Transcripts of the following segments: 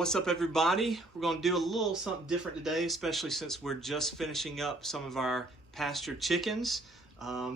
What's up, everybody? We're going to do a little something different today, especially since we're just finishing up some of our pastured chickens.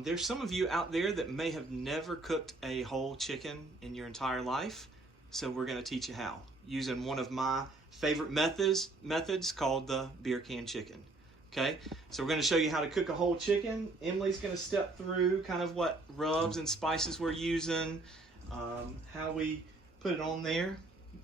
There's some of you out there that may have never cooked a whole chicken in your entire life, so we're going to teach you how, using one of my favorite methods called the beer can chicken. Okay, so we're going to show you how to cook a whole chicken. Emily's going to step through kind of what rubs and spices we're using, how we put it on there.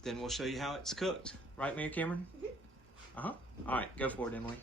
Then we'll show you how it's cooked. Right, Mary Cameron? Mm-hmm. All right, go for it, Emily.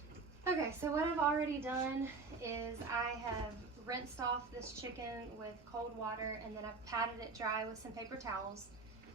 Okay, so what I've already done is I have rinsed off this chicken with cold water, and then I've patted it dry with some paper towels.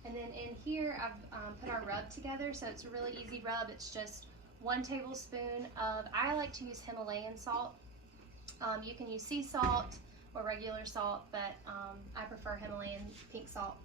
And then in here I've put our rub together, so it's a really easy rub. It's just 1 tablespoon of, I like to use Himalayan salt. You can use sea salt or regular salt, but I prefer Himalayan pink salt.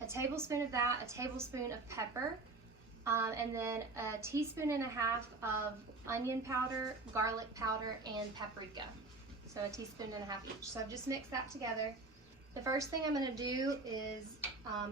A tablespoon of that, a tablespoon of pepper, and then a teaspoon and a half of onion powder, garlic powder, and paprika. So a teaspoon and a half each. So I've just mixed that together. The first thing I'm going to do is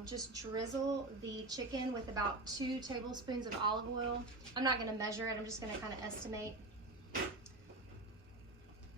just drizzle the chicken with about 2 tablespoons of olive oil. I'm not going to measure it, I'm just going to kind of estimate.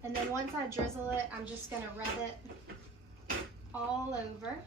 And then once I drizzle it, I'm just going to rub it all over.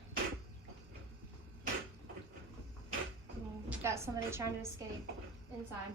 We've got somebody trying to escape inside.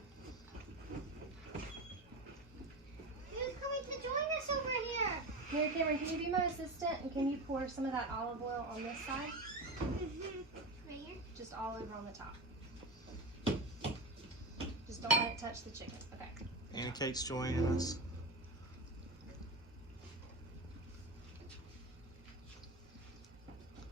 Who's coming to join us over here? Mary Cameron, can you be my assistant, and can you pour some of that olive oil on this side? Right here? Just all over on the top. Just don't let it touch the chicken. Okay. And Kate's joining us.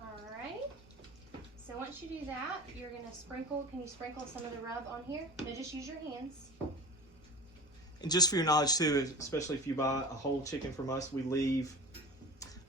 Alright. So once you do that, you're going to sprinkle, can you sprinkle some of the rub on here? No, just use your hands. And just for your knowledge too, especially if you buy a whole chicken from us, we leave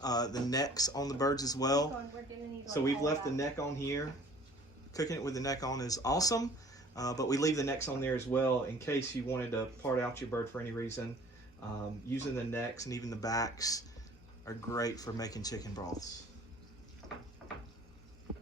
the necks on the birds as well. So we've left the neck on here. Cooking it with the neck on is awesome, but we leave the necks on there as well in case you wanted to part out your bird for any reason. Using the necks and even the backs are great for making chicken broths.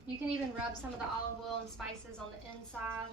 You can even rub some of the olive oil and spices on the inside.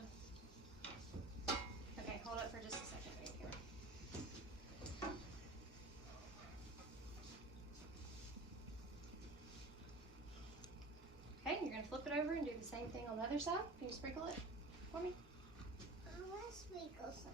Okay, hold it for just a second right here. Okay, you're going to flip it over and do the same thing on the other side. Can you sprinkle it for me? I want to sprinkle some.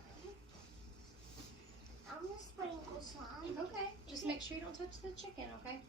I'm going to sprinkle some. Okay, just make sure you don't touch the chicken, okay?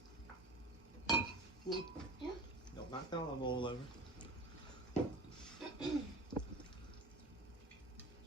Yeah. Don't knock the olive oil over.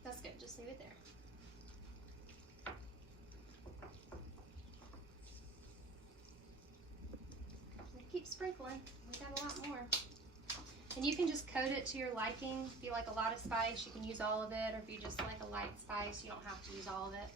That's good, just leave it there. Keep sprinkling, we got a lot more. And you can just coat it to your liking. If you like a lot of spice, you can use all of it, or if you just like a light spice, you don't have to use all of it.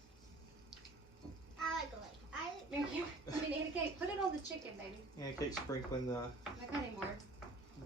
I like it. I mean, Anna Kate, put it on the chicken, baby. Yeah, Kate's sprinkling the My cutting board,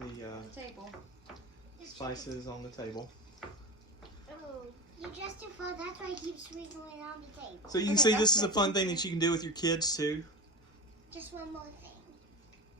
on the table. spices on the table. Oh, you justified. That's why I keep sprinkling on the table. So you can Okay, see that's this is a good. fun thing that you can do with your kids too, Just one more thing.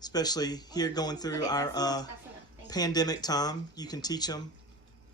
especially here going through Okay, our that's enough. Thank you. pandemic time. You can teach them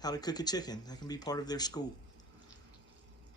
how to cook a chicken. That can be part of their school.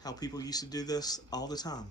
How people used to do this all the time.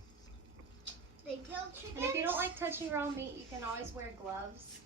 They kill chickens. And if you don't like touching raw meat, you can always wear gloves.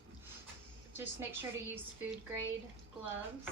Just make sure to use food grade gloves.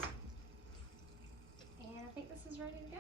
And I think this is ready to go.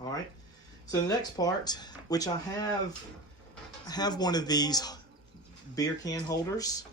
All right. So the next part, which I have one of these beer can holders,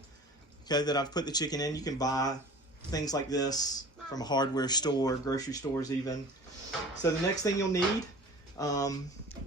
okay, that I've put the chicken in. You can buy things like this from a hardware store, grocery stores even. So the next thing you'll need,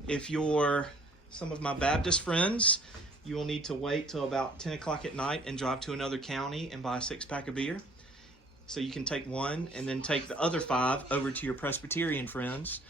if you're some of my Baptist friends, you will need to wait till about 10 o'clock at night and drive to another county and buy a 6-pack of beer. So you can take one and then take the other 5 over to your Presbyterian friends.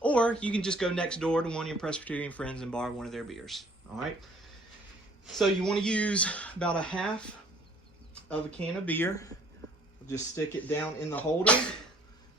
Or you can just go next door to one of your Presbyterian friends and borrow one of their beers. All right. So you want to use about a half of a can of beer. Just stick it down in the holder.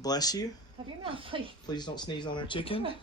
Bless you. Cover your mouth, please. Please don't sneeze on our chicken.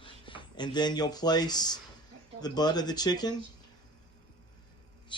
And then you'll place the butt of the chicken.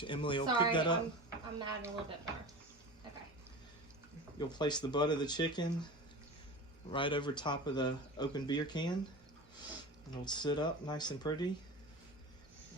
Emily will pick that up. I'm adding a little bit more. Okay. You'll place the butt of the chicken right over top of the open beer can. It'll sit up nice and pretty,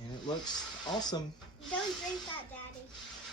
and it looks awesome. Don't drink that,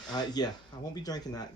Daddy. Yeah, I won't be drinking that.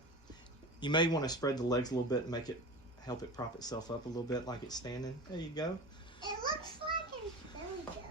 You may want to spread the legs a little bit and make it help it prop itself up a little bit like it's standing. There you go. It looks like a billy goat.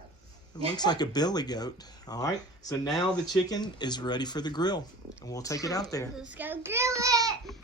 It looks like a billy goat. All right, so now the chicken is ready for the grill, and we'll take it out there. Let's go grill it.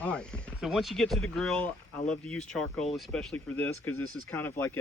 All right, so once you get to the grill, I love to use charcoal, especially for this, because this is kind of like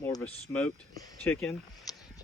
more of a smoked chicken.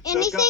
So Anything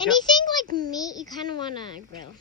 like meat, you kind of want to grill.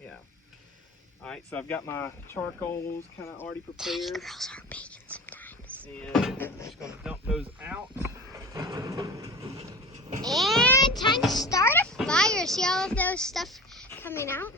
Yeah. All right, so I've got my charcoals kind of already prepared. Girls are bacon sometimes. And I'm just going to dump those out. And time to start a fire. See all of those stuff coming out?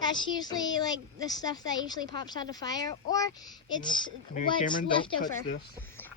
That's usually like the stuff that usually pops out of fire, or it's what's left over.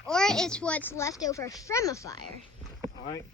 Or it's what's left over from a fire. All right.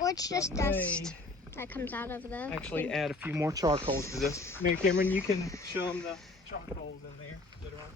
Or it's just dust that comes out of the Actually add a few more charcoals to this. Mary Cameron, you can show them the charcoals in there that are on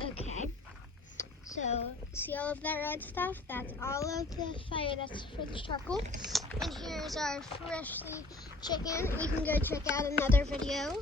fire. Okay. So, see all of that red stuff? That's all of the fire that's for the charcoal. And here's our freshly chicken. We can go check out another video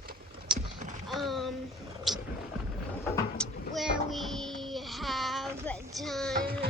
where we have done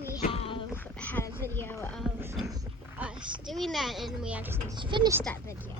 we have had a video of us doing that, and we actually just finished that video.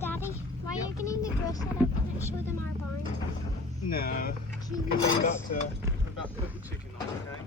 Daddy, while you're getting the grill set up, can I show them our barn? No. We're about to put the chicken on, okay?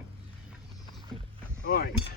All right.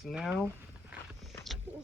So now,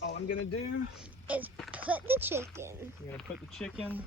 all I'm gonna do Is put the chicken. I'm gonna put the chicken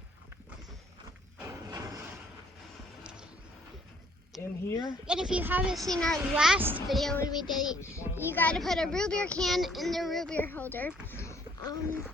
in here. And if you haven't seen our last video when we did, you got to put a root beer can in the root beer holder, and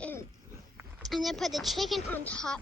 then put the chicken on top.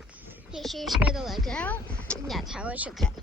Make sure you spread the legs out, and that's how it should cook.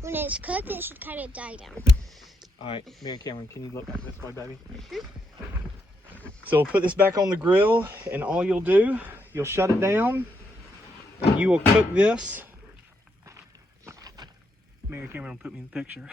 When it's cooked, it should kind of die down. All right, Mary Cameron, can you look back this way, baby? So we'll put this back on the grill, and all you'll do, you'll shut it down, and you will cook this. Mary Cameron will put me in the picture.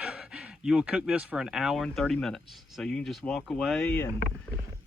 You will cook this for 1 hour and 30 minutes. So you can just walk away and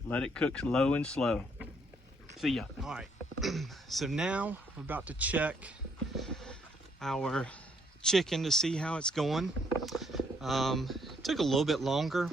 let it cook low and slow. See ya. All right, so now we're about to check our chicken to see how it's going. Took a little bit longer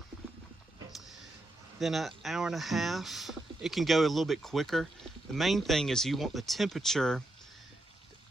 than 1.5 hours. It can go a little bit quicker. The main thing is you want the temperature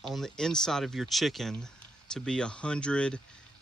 on the inside of your chicken to be 100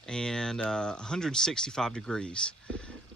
and 165 degrees.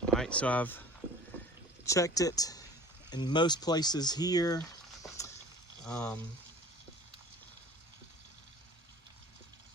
All right, so I've checked it in most places here.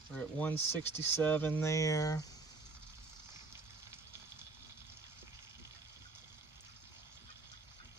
We're at 167 there.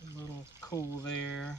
A little cool there.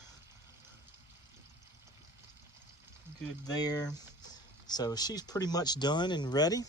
Good there. So she's pretty much done and ready.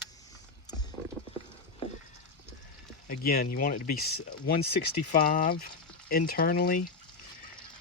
Again, you want it to be 165 internally,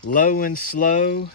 low and slow.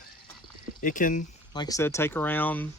It can, like I said, take around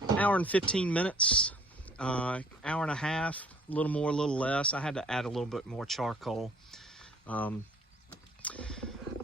1 hour and 15 minutes, 1.5 hours, a little more, a little less. I had to add a little bit more charcoal on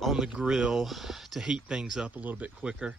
the grill to heat things up a little bit quicker.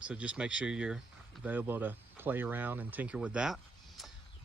So just make sure you're available to play around and tinker with that.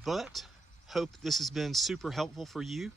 But hope this has been super helpful for you,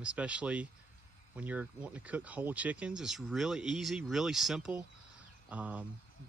especially when you're wanting to cook whole chickens. It's really easy, really simple.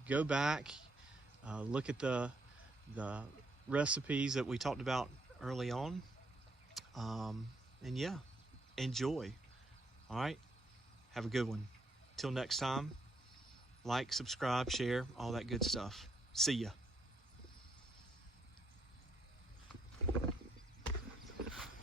Go back, look at the recipes that we talked about early on, and yeah, enjoy. All right, have a good one. Till next time, like, subscribe, share, all that good stuff. See ya.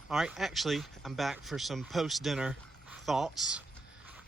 All right, actually, I'm back for some post-dinner thoughts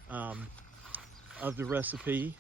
of the recipe.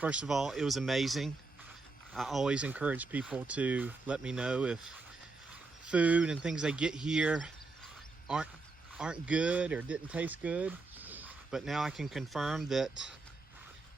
First of all, it was amazing. I always encourage people to let me know if food and things they get here aren't good or didn't taste good. But now I can confirm that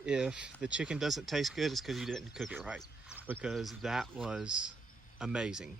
if the chicken doesn't taste good, it's because you didn't cook it right, because that was amazing.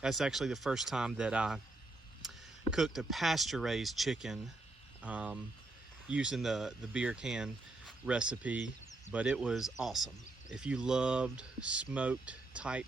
That's actually the first time that I cooked a pasture raised chicken using the beer can recipe, but it was awesome. If you loved smoked type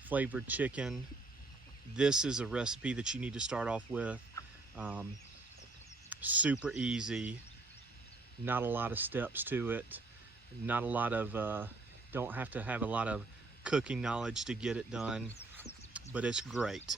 flavored chicken, this is a recipe that you need to start off with. Super easy, not a lot of steps to it, not a lot of don't have to have a lot of cooking knowledge to get it done, but it's great.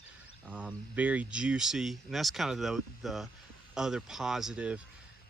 Very juicy, and that's kind of the other positive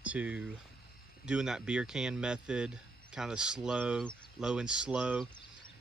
to doing that beer can method, kind of low and slow,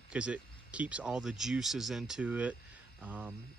because it keeps all the juices into it,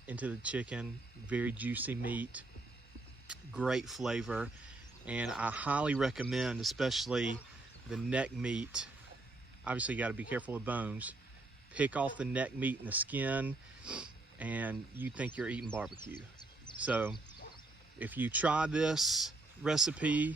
into the chicken. Very juicy meat, great flavor, and I highly recommend, especially the neck meat. Obviously, you got to be careful with bones. Pick off the neck meat and the skin, and you think you're eating barbecue. So if you try this recipe,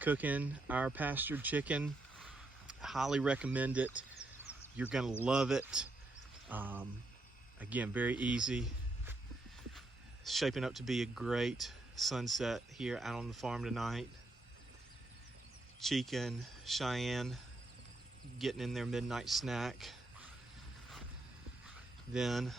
cooking our pastured chicken, highly recommend it. You're gonna love it. Again, very easy. It's shaping up to be a great sunset here out on the farm tonight. Chica and Cheyenne getting in their midnight snack. Then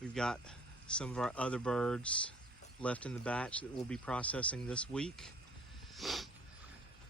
we've got some of our other birds left in the batch that we'll be processing this week.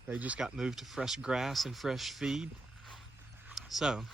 They just got moved to fresh grass and fresh feed. So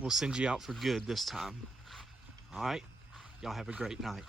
we'll send you out for good this time. All right, y'all have a great night.